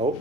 Ау?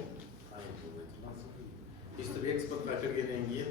Өстіп экспортқа кіргеннен кейін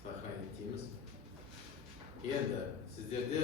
сохранить дейміз. Енді сіздерде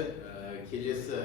келесі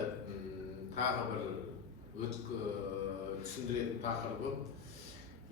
тағы бір түсіндіретін тақырыбы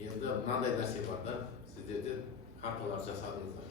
енді мынандай нәрсе бар да, сіздерде карталар жасадыңыздар.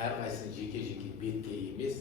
Әрқайсысын жеке-жеке бетке емес,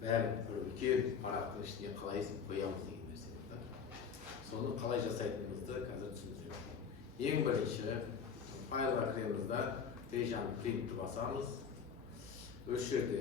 бәрін бір үлкен парақтың ішіне қалай қоямыз деген нәрсе бар да. Соны қалай жасайтынымызды қазір түсіндіремін. Ең бірінші файлға кіреміз да, Tejan Print'ті басамыз. Осы жерде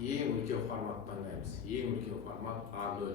ең үлкен формат таңдаймыз. Ең үлкен формат A0.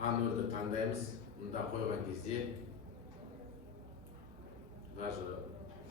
A0-ді таңдаймыз. Мұнда қойған кезде даже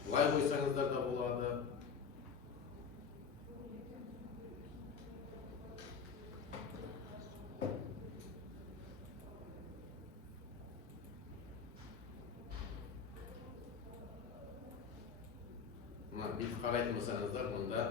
былай қойсаңыздар да болады. Бүйтіп қарайтын болсаңыздар, мұнда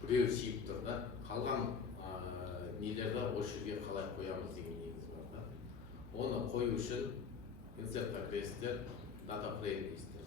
біреу сиіп тұр да, қалған нелерді осы жерге қалай қоямыз деген негіз бар да. Оны қою үшін инсертқа кіресіздер, data frame дейсіздер.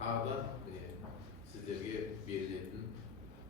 Тағы да сіздерге берілетін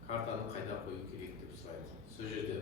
картаны қайда қою керек деп сұрайды. Сол жерде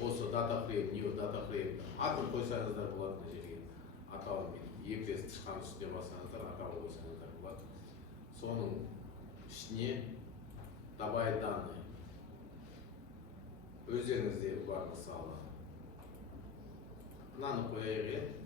осы data frame, new data frame атын қойсаңыздар болады мына жерге. Атауын епес тышқан үстіне бассаңыздар, атауын қойсаңыздар болады. Соның ішіне добавить данные. Өздеріңізде бар мысалы. Мынаны қояйық.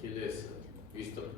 Келесі өйстіп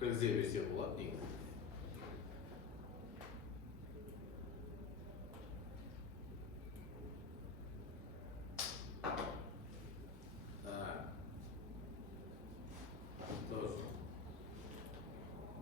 кіргізе берсе болады негізі.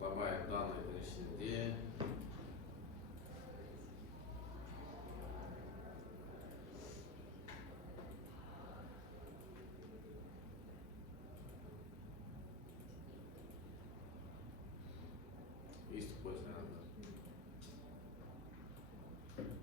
Добавить данные ішінде.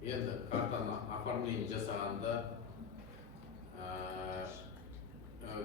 Енді картаны оформление жасағанда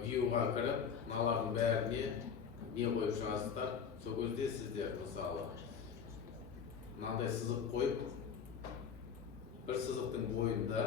view-ға кіріп, мыналардың бәріне не қойып шығасыздар. Сол кезде сіздер мысалы мынандай сызық қойып, бір сызықтың бойында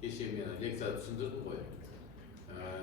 кеше мен лекция түсіндірдім ғой.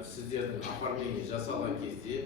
Сіздердің оформление жасалған кезде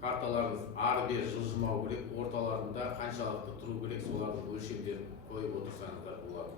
карталарыңыз ары-бері жылжымау керек, орталарында қаншалықты тұру керек, солардың өлшемдерін қойып отырсаңыздар болады.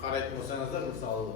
Қарайтын болсаңыздар, мысалы,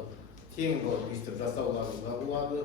тең болып өйстіп жасауларыңызға болады.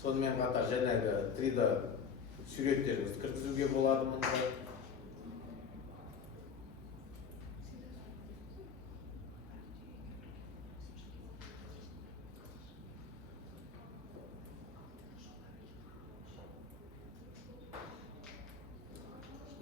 Сонымен қатар жаңағы 3D суреттеріңізді кіргізуге болады мұнда.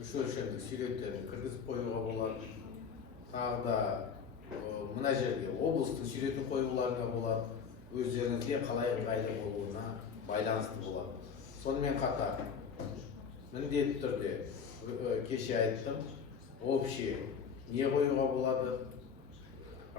Үш өлшемдік суреттерді кіргізіп қоюға болады. Тағы да мына жерге облыстың суретін қоюларына болады. Өздеріңізге қалай ыңғайлы болуына байланысты болады. Сонымен қатар міндетті түрде кеше айттым, общий не қоюға болады,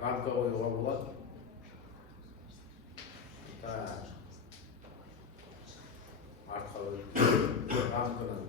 рамка қоюға болады. Артқа рамканың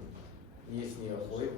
несіне қойып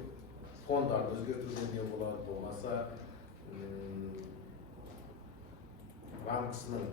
фондарды өзгертуге болады, болмаса рамкасының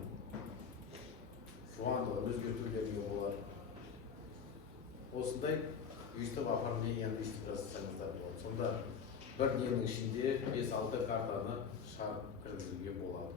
жуандығын өзгертулерге болады. Осындай үйістік оформленияны үйістік жасасаңыздар болады. Сонда бір ненің ішінде 5-6 картаны шығарып кіргізуге болады.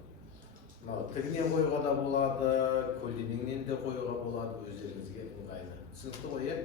Мынау тігінен қоюға да болады, көлденеңнен де қоюға болады, өздеріңізге ыңғайлы. Түсінікті ғой, иә?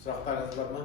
Сұрақтарыңыз бар ма?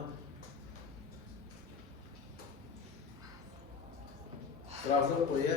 Сұрақ жоқ қой, иә?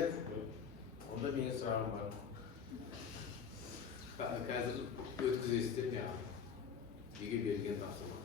Онда менің сұрағым бар. Қазір өткізесіздер ме? Үйге берген тапсырма.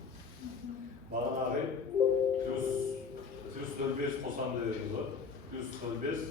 Бағанағы плюс 05 қосамын дедіңіз ғой. Плюс 05.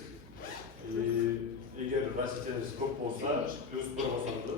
Егер растительность көп болса, плюс 1 қосамды.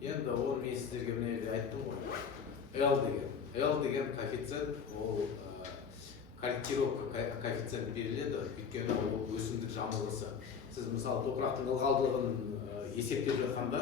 Енді оны мен сіздерге мына жерде айттым ғой. L деген коэффициент, ол корректировка коэффициент беріледі, өйткені ол өсімдік жамылғысы. Сіз мысалы топырақтың ылғалдылығын есептеп жатқанда,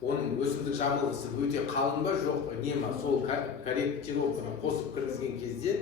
оның өсімдік жамылғысы өте қалың ба, жоқ не ма, сол корректировканы қосып кіргізген кезде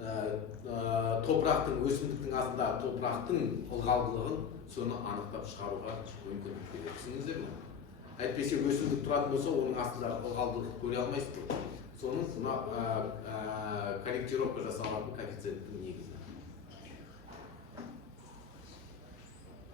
топырақтың өсімдіктің астындағы топырақтың ылғалдылығын соны анықтап шығаруға мүмкіндік береді. Түсіндіңіздер ме? Әйтпесе өсімдік тұратын болса, оның астындағы ылғалдылықты көре алмайсыз. Соның корректировка жасалатын коэффициенттің негізі.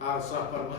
Сұрақ бар ма?